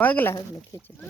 हो गला खींच दे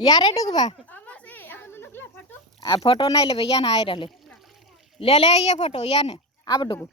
यारे डुगबा आ फोटो नहीं लेबे या ना आइ रहले ले ले ये फोटो या ने अब डुगु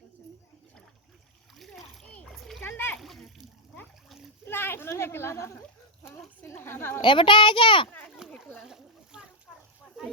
ए बेटा आ जा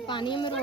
पानी में रो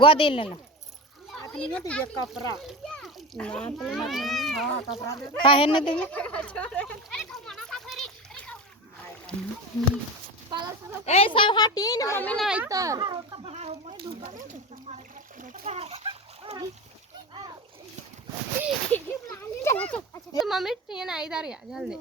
गोदी ले ला काहे न देबे ए सब हटीन मम्मी ना इतर मम्मी ट्रेन आई इधर या जल्दी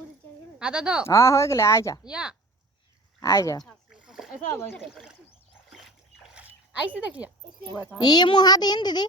आता दो हां हो गेले आ जा या आ जा ऐसा बैठ ऐसे देखिए ई मुहा दिन दीदी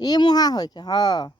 ई मुहा होय के हां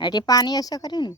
ऐटी पानी ऐसे करी न